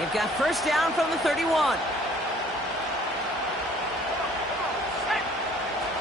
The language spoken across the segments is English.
They've got first down from the 31.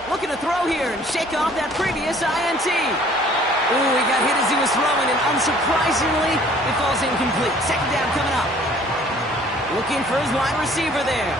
Looking to throw here and shake off that previous INT. Ooh, he got hit as he was throwing, and unsurprisingly, it falls incomplete. Second down coming up. Looking for his wide receiver there.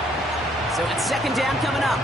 So it's second down coming up.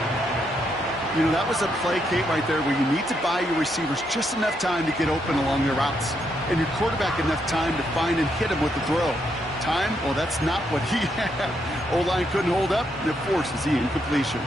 You know, that was a play, Kate, right there, where you need to buy your receivers just enough time to get open along their routes, and your quarterback enough time to find and hit him with the throw. Time? Well, that's not what he had. O-line couldn't hold up, and it forces the incompletion.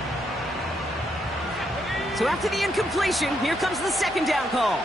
So after the incompletion, here comes the second down call.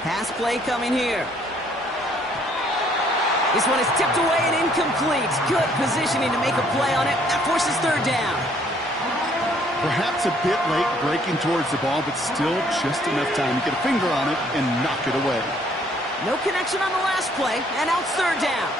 Pass play coming here. This one is tipped away and incomplete. Good positioning to make a play on it. That forces third down. Perhaps a bit late breaking towards the ball, but still just enough time to get a finger on it and knock it away. No connection on the last play, and now it's third down.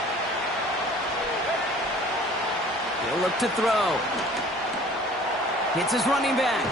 He'll look to throw. Hits his running back.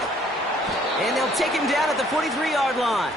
And they'll take him down at the 43-yard line.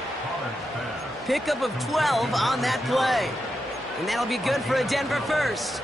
Pickup of 12 on that play. And that'll be good for a Denver first.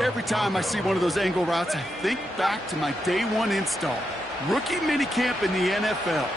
Every time I see one of those angle routes, I think back to my day one install. Rookie minicamp in the NFL.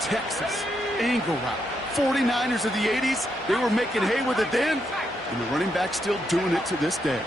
Texas, angle route. 49ers of the 80s, they were making hay with it then, and the running back's still doing it to this day.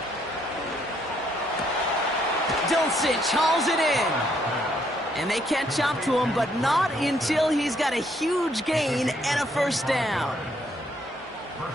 Dulcich hauls it in. And they catch up to him, but not until he's got a huge gain and a first down.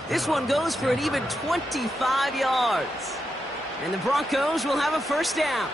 This one goes for an even 25 yards. And the Broncos will have a first down.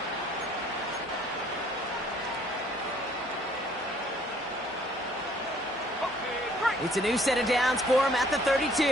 It's a new set of downs for him at the 32.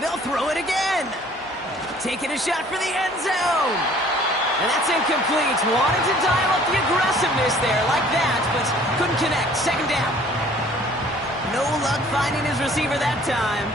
They'll throw it again. Taking a shot for the end zone. And that's incomplete. Wanted to dial up the aggressiveness there like that, but couldn't connect. Second down. No luck finding his receiver that time.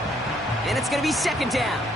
And it's going to be second down.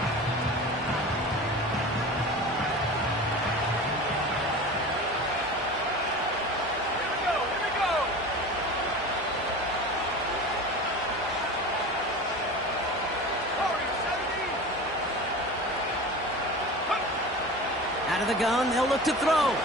Out of the gun, they'll look to throw.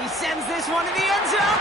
He sends this one to the end zone.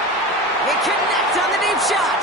They connect on the deep shot.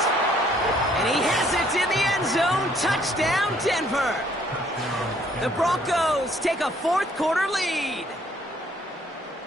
And he has it in the end zone. Touchdown, Denver. The Broncos take a fourth quarter lead.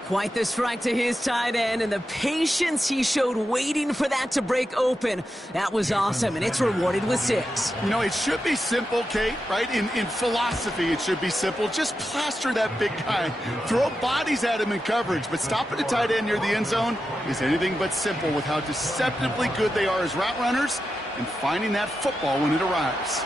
Quite the strike to his tight end, and the patience he showed waiting for that to break open. That was awesome, and it's rewarded with 6. You know, it should be simple, Kate, right? In philosophy, it should be simple. Just plaster that big guy. Throw bodies at him in coverage, but stopping a tight end near the end zone is anything but simple with how deceptively good they are as route runners and finding that football when it arrives.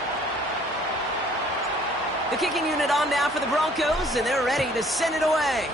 The kicking unit on now for the Broncos, and they're ready to send it away.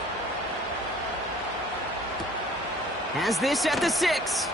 Has this at the 6.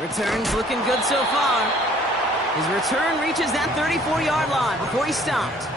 Returns looking good so far. His return reaches that 34-yard line before he stopped.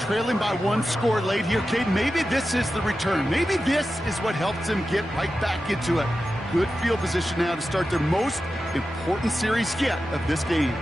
Trailing by 1 score late here, Kate. Maybe this is the return. Maybe this is what helps him get right back into it. Good field position now to start their most important series yet of this game.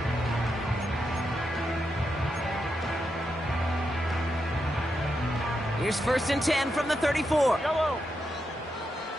Here's first and 10 from the 34. Yellow.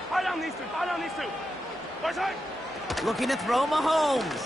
Tie down these two. Tie down these two. Right side. Looking to throw Mahomes.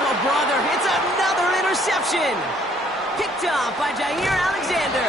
Oh, brother, it's another interception. Picked off by Jair Alexander.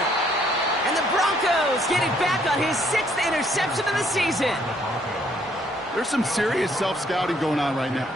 And the Broncos getting back on his 6th interception of the season. There's some serious self-scouting going on right now.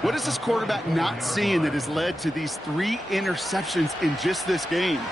What is this quarterback not seeing that has led to these 3 interceptions in just this game?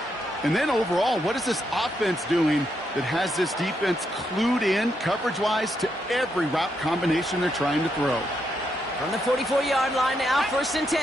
And then overall, what is this offense doing that has this defense clued in coverage-wise to every route combination they're trying to throw? From the 44-yard line now, first and 10.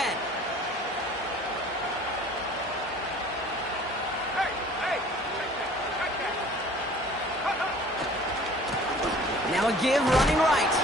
Now a give running right.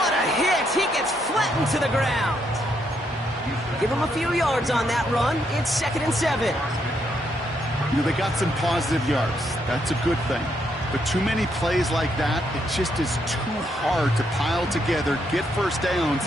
What a hit. He gets flattened to the ground. Give him a few yards on that run. It's second and 7. You know, they got some positive yards. That's a good thing. But too many plays like that, it just is too hard to pile together, get first downs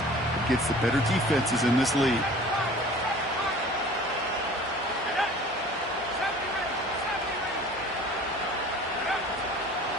against the better defenses in this league.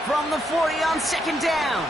From the 40 on second down.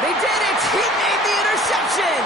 They did it! He made the interception!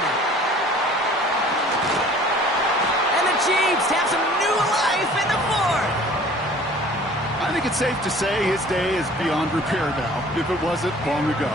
And the Chiefs have some new life in the fourth. I think it's safe to say his day is beyond repair now, if it wasn't long ago.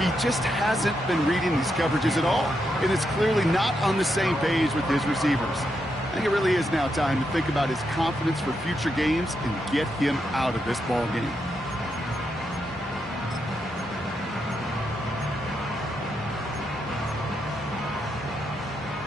He just hasn't been reading these coverages at all, and it's clearly not on the same page with his receivers. I think it really is now time to think about his confidence for future games and get him out of this ball game.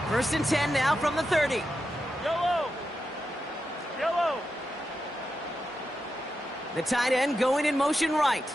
First and 10 now from the 30. Yellow! Yellow! The tight end going in motion right.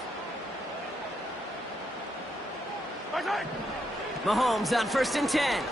Mahomes on first and 10.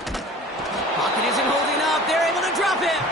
Pocket isn't holding up. They're able to drop him.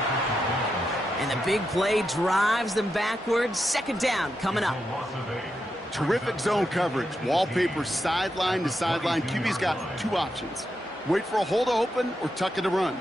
And the big play drives them backwards. Second down coming up. Terrific zone coverage. Wallpaper sideline to sideline. QB's got two options. Wait for a hole to open or tuck it to run.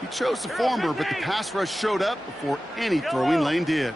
He chose the former, but the pass rush showed up before any throwing lane did.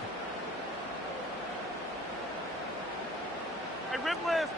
Hey, rip list!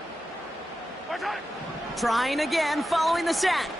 Trying again following the sack.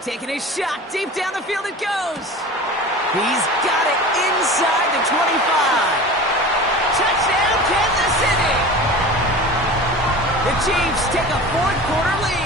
Taking a shot deep down the field it goes. He's got it inside the 25. Touchdown, Kansas City! The Chiefs take a fourth-quarter lead.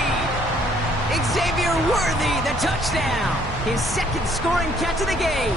Xavier Worthy, the touchdown. His second scoring catch of the game.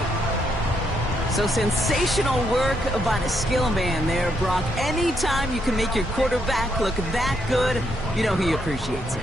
So sensational work by the skill man there, Brock. Anytime you can make your quarterback look that good, you know he appreciates it.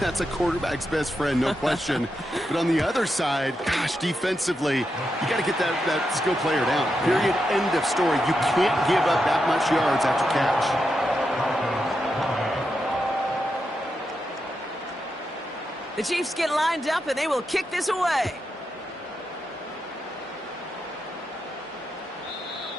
That's a quarterback's best friend, no question. But on the other side, gosh, defensively, you got to get that skill player down. Period, end of story. You can't give up that much yards after catch. The Chiefs get lined up, and they will kick this away.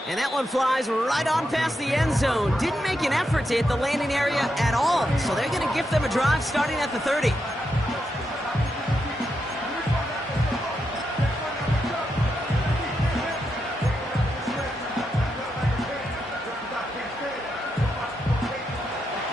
And that one flies right on past the end zone. Didn't make an effort to hit the landing area at all. So they're going to give them a drive starting at the 30.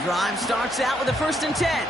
Drive starts out with a first and 10.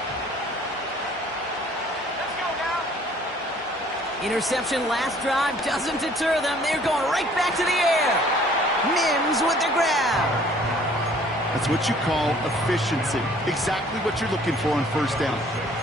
Interception last drive doesn't deter them. They're going right back to the air. Mims with the grab. That's what you call efficiency. Exactly what you're looking for on first down.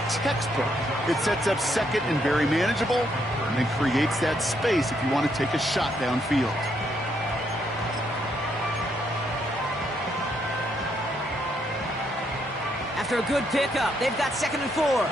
Textbook. It sets up second and very manageable, and then creates that space if you want to take a shot downfield. After a good pickup, they've got second and 4.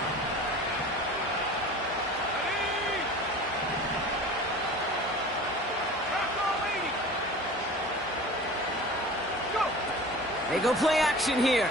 They go play action here.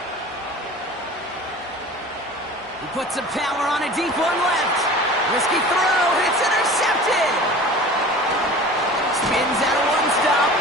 He puts some power on a deep one left. Risky throw. It's intercepted. Spins out of one stop.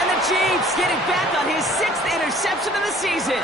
And the Chiefs get it back on his 6th interception of the season.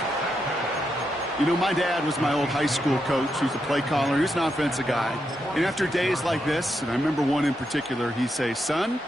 You know, my dad was my old high school coach. He was a play caller. He was an offensive guy. And after days like this, and I remember one in particular, he'd say, son,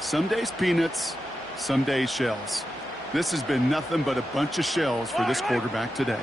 some days peanuts, some days shells. This has been nothing but a bunch of shells for this quarterback today.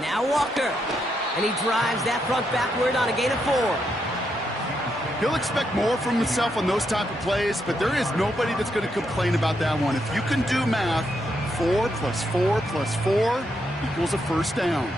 Now Walker. And he drives that front backward on a gain of 4. He'll expect more from himself on those type of plays, but there is nobody that's going to complain about that one. If you can do math, 4 plus 4 plus 4 equals a first down.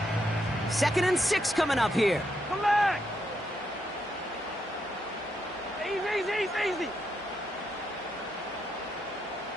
2nd and 6 coming up here. Come back! Easy.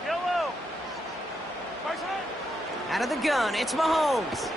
Yellow! Out of the gun, it's Mahomes.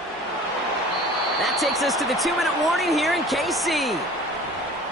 That takes us to the 2-minute warning here in KC.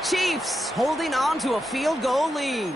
Chiefs holding on to a field goal lead.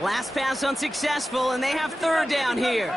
Last pass unsuccessful, and they have 3rd down here.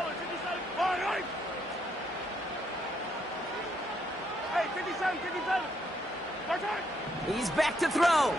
Hey, 57, 57. Your turn. He's back to throw.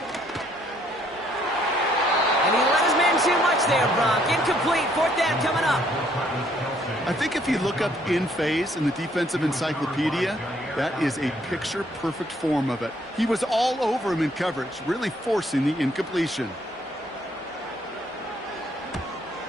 And he let his man too much there, Brock. Incomplete. Fourth down coming up. I think if you look up in phase in the defensive encyclopedia, that is a picture-perfect form of it. He was all over him in coverage, really forcing the incompletion.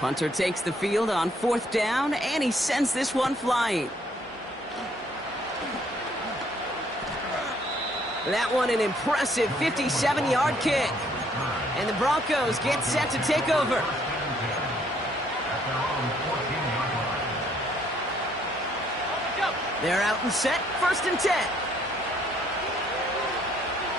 Punter takes the field on fourth down, and he sends this one flying. That one an impressive 57-yard kick. And the Broncos get set to take over. They're out and set, 1st and 10.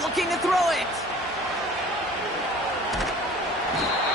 Looking to throw it.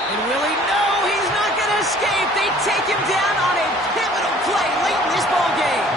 And will he? No, he's not going to escape. They take him down on a pivotal play late in this ball game.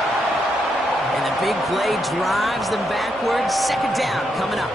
And the big play drives them backwards. 2nd down coming up.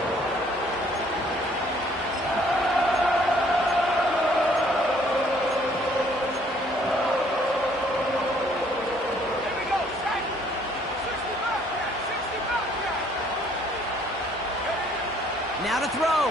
Now to throw.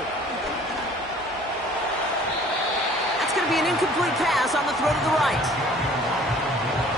That's going to be an incomplete pass on the throw to the right.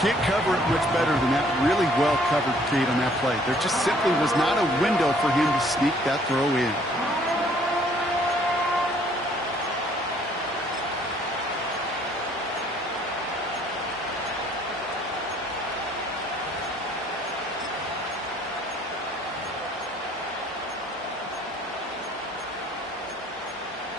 Can't cover it much better than that. Really well covered, Kate, on that play. There just simply was not a window for him to sneak that throw in.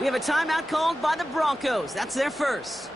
We have a timeout called by the Broncos. That's their first.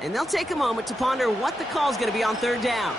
And they'll take a moment to ponder what the call is going to be on 3rd down.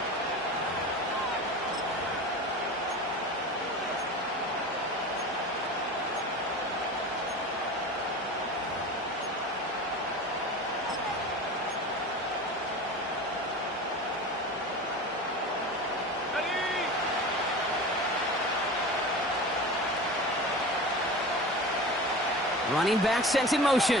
Running back sent in motion.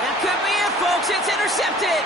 That could be it, folks. It's intercepted.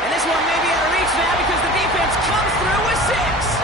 And this one may be out of reach now because the defense comes through with 6.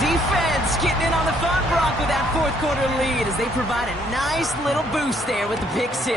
Defense getting in on the fun, Brock, with that 4th quarter lead as they provide a nice little boost there with the pick 6.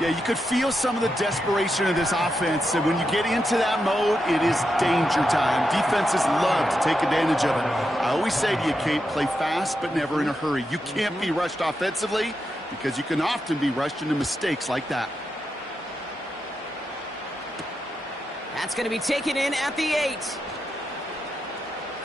Yeah, you could feel some of the desperation of this offense. And when you get into that mode, it is danger time. Defenses love to take advantage of it. I always say to you, Kate, play fast but never in a hurry. You can't be rushed offensively because you can often be rushed into mistakes like that. That's going to be taken in at the 8.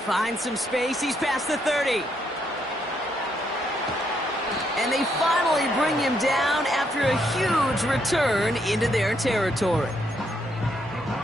Finds some space. He's past the 30. And they finally bring him down after a huge return into their territory.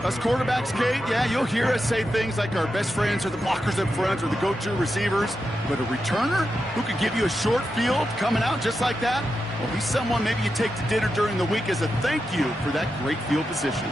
Us quarterbacks, Kate, yeah, you'll hear us say things like our best friends are the blockers up front or the go-to receivers. But a returner who could give you a short field coming out just like that, well, he's someone maybe you take to dinner during the week as a thank you for that great field position.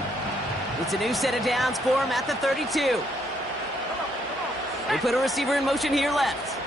It's a new set of downs for him at the 32. They put a receiver in motion here left.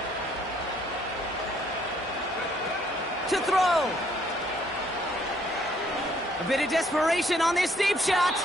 To throw. A bit of desperation on this deep shot.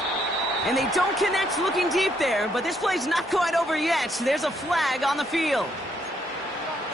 And they don't connect looking deep there, but this play's not quite over yet. There's a flag on the field.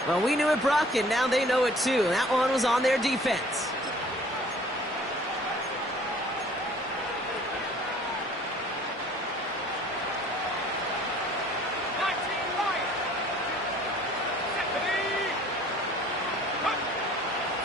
Well, we knew it, Brock, and now they know it too. That one was on their defense.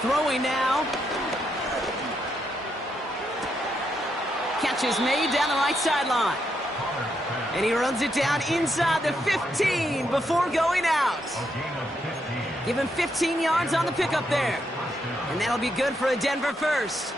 Throwing now. Catch is made down the right sideline. And he runs it down inside the 15 before going out. Give him 15 yards on the pickup there. And that'll be good for a Denver first.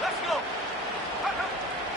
Let's go.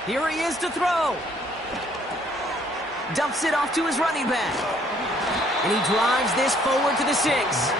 Here he is to throw. Dumps it off to his running back. And he drives this forward to the 6.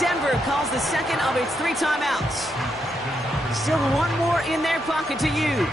Denver calls the second of its 3 timeouts. Still one more in their pocket to use.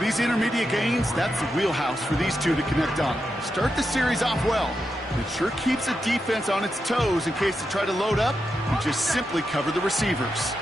These intermediate gains, that's the wheelhouse for these two to connect on. Start the series off well. It sure keeps the defense on its toes in case they try to load up and just simply cover the receivers.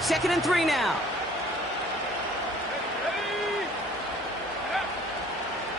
2nd and 3 now.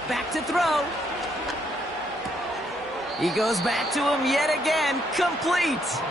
Back to throw. He goes back to him yet again. Complete.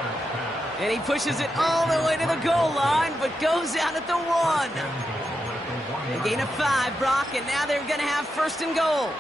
And he pushes it all the way to the goal line, but goes out at the 1. A gain of 5, Brock, and now they're going to have 1st and goal.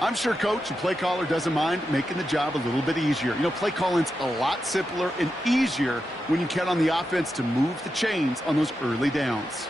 I'm sure coach and play caller doesn't mind making the job a little bit easier. You know, play calling's a lot simpler and easier when you count on the offense to move the chains on those early downs.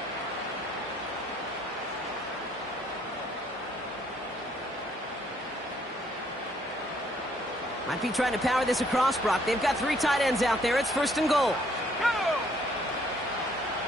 Might be trying to power this across, Brock. They've got 3 tight ends out there. It's 1st and goal. Go!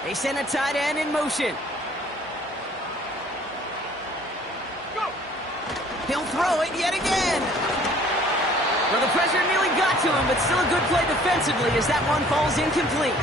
They send a tight end in motion. Go! He'll throw it yet again. Well, the pressure nearly got to him, but still a good play defensively as that one falls incomplete.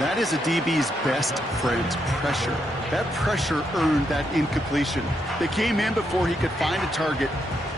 That is a DB's best friend, pressure. That pressure earned that incompletion. They came in before he could find a target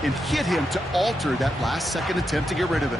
and hit him to alter that last-second attempt to get rid of it.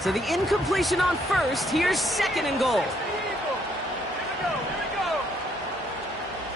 So the incompletion on 1st. Here's 2nd and goal. Here we go.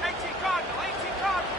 18 Cardinal, 18 Cardinal.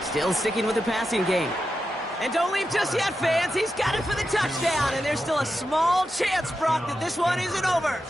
Still sticking with the passing game. And don't leave just yet, fans. He's got it for the touchdown, and there's still a small chance, Brock, that this one isn't over.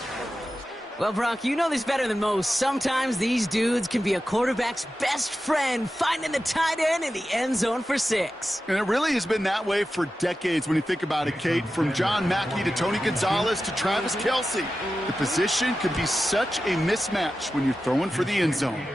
Well, Brock, you know this better than most. Sometimes these dudes can be a quarterback's best friend, finding the tight end in the end zone for 6. And it really has been that way for decades when you think about it, Kate. From John Mackey to Tony Gonzalez to Travis Kelce. The position can be such a mismatch when you're throwing for the end zone.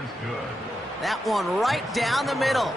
That one right down the middle.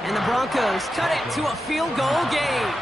And the Broncos cut it to a field goal game.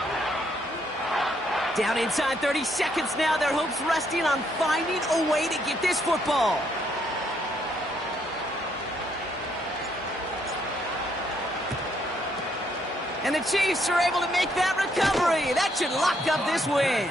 Down inside 30 seconds now. Their hopes resting on finding a way to get this football. And the Chiefs are able to make that recovery. That should lock up this win.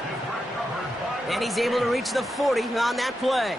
And he's able to reach the 40 on that play.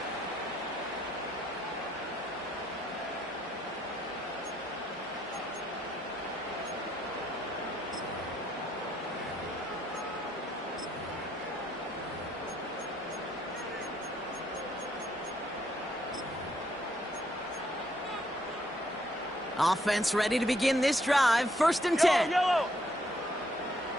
Offense ready to begin this drive. 1st and 10. Yellow.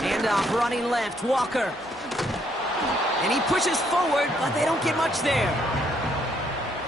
Handoff running left. Walker. And he pushes forward, but they don't get much there.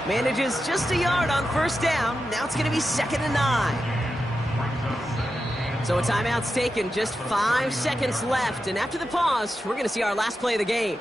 Manages just a yard on 1st down. Now it's going to be 2nd and 9. So a timeout's taken. Just 5 seconds left. And after the pause, we're going to see our last play of the game.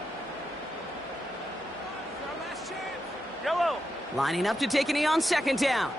Yellow. Lining up to take a knee on 2nd down.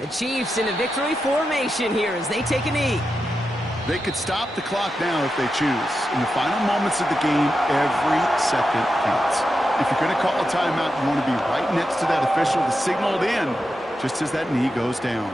The Chiefs in a victory formation here as they take a knee. They could stop the clock now if they choose. In the final moments of the game, every second counts. If you're going to call a timeout, you want to be right next to that official to signal it in just as that knee goes down.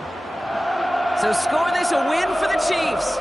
So score this a win for the Chiefs.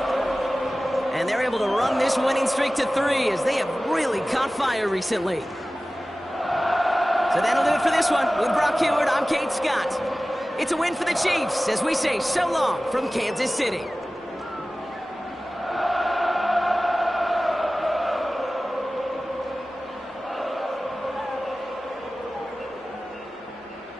And they're able to run this winning streak to 3 as they have really caught fire recently. So that'll do it for this one. With Brock Huard, I'm Kate Scott. It's a win for the Chiefs as we say so long from Kansas City.